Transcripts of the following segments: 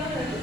yang harus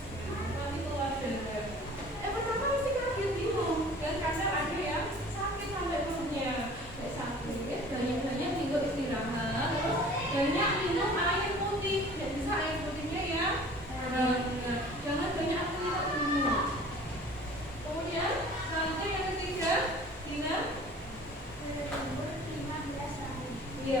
Iya,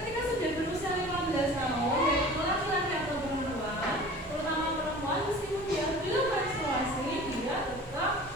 ketika sudah berusia 15 tahun, baik itu laki-laki atau perempuan, terutama perempuan, meskipun dia belum menstruasi, dia tetap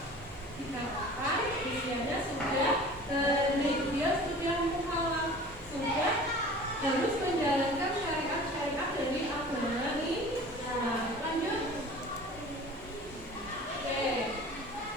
dikatakan usianya sudah dia sudah muhalaf, sudah harus menjalankan syariat-syariat dari agama Islam. Lanjut. Oke,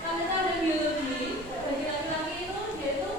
kalau kita ada biologi, bagi laki-laki itu dia itu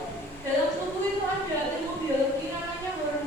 dalam tubuh itu ada ilmu biologi namanya hormon.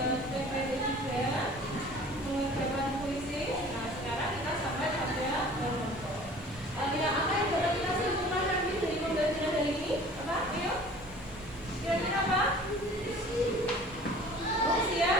TPD juga, mengerjakan puisi. Nah, sekarang kita sampai pada kelompok. Yang apa yang dapat kita simpulkan nanti dari pembelajaran hari ini? Apa? Ayo. Kira-kira apa? Usia?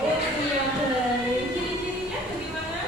Usia baik. Ciri-cirinya bagaimana?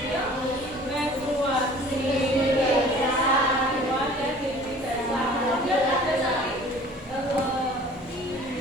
Ayo. Menstruasi.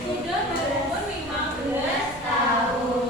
Sudah berumur 15 tahun.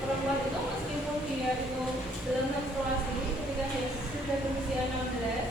Perempuan itu meskipun dia itu dalam menstruasi ketika dia sudah berusia 16,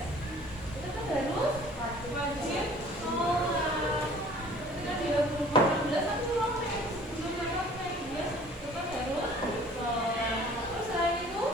itu kan harus wajib sholat. Ketika dia berumur 16 kan belum lewat dia itu kan harus sholat. Terus selain itu,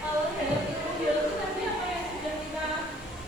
kalau dalam ilmu biologi nanti apa yang sudah kita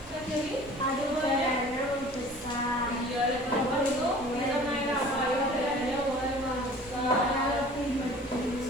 pelajari? Ada badannya besar. Iya, ada perempuan itu bisa main apa? Ya, badannya mulai membesar,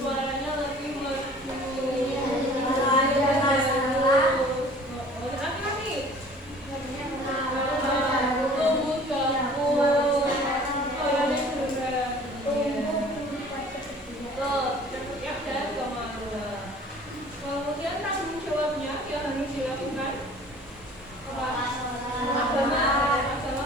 suaranya lebih merdu. Ada masalah. Laki-laki Baru tumbuh gabung, suaranya juga teriak dan kemana. Kemudian tanggung jawabnya yang harus dilakukan apa? Agama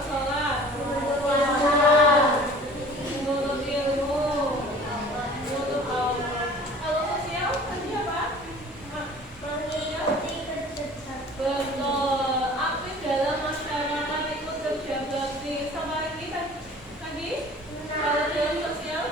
sholat, menuntut ilmu, menuntut Allah. Kalau sosial tadi apa? Betul, aktif dalam masyarakat, ikut kerja bakti. Sama lagi tadi kalau dalam sosial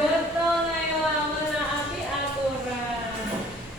betul, Nela, menaati aturan.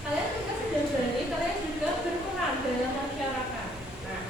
Kalian ketika sudah balik, kalian juga berperan dalam masyarakat. Nah,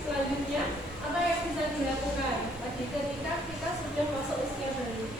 selanjutnya apa yang bisa dilakukan? Tadi ketika kita sudah masuk usia balik,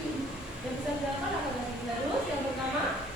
yang bisa dilakukan apa tadi? Harus yang pertama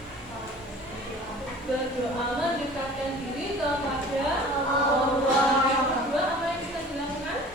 berdoa, mendekatkan diri kepada Allah. Yang kedua apa yang bisa dilakukan?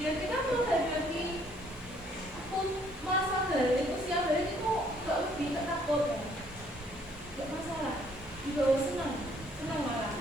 Ya kita menghadapi masa balik, usia balik itu gak lebih takut ya, gak masalah, juga senang malah.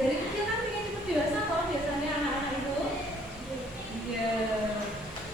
Dari kecil kan pengen cepet dewasa kok biasanya anak-anak itu. Ya,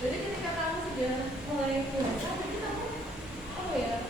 jadi ketika kamu sudah mulai dewasa, jadi kamu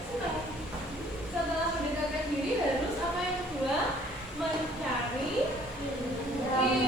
senang. Setelah mendekatkan diri harus apa yang kedua? Mencari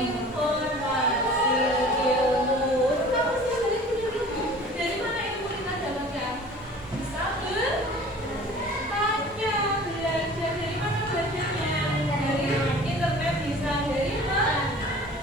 informasi, ilmu. Kenapa sih balik punya ilmu? Dari mana ilmu kita dapatkan? Bisa bertanya, belajar. Dari mana belajarnya? Dari internet bisa, dari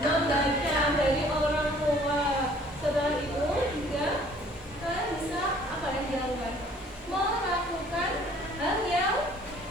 membaca, dari orang tua. Setelah itu juga kalian bisa apa yang dilakukan? Melakukan hal yang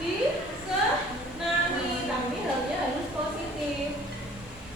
disenangi, tapi halnya harus positif.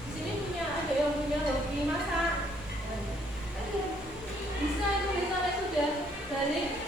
Di sini ada yang punya hobi masak. Bisa itu misalnya sudah balik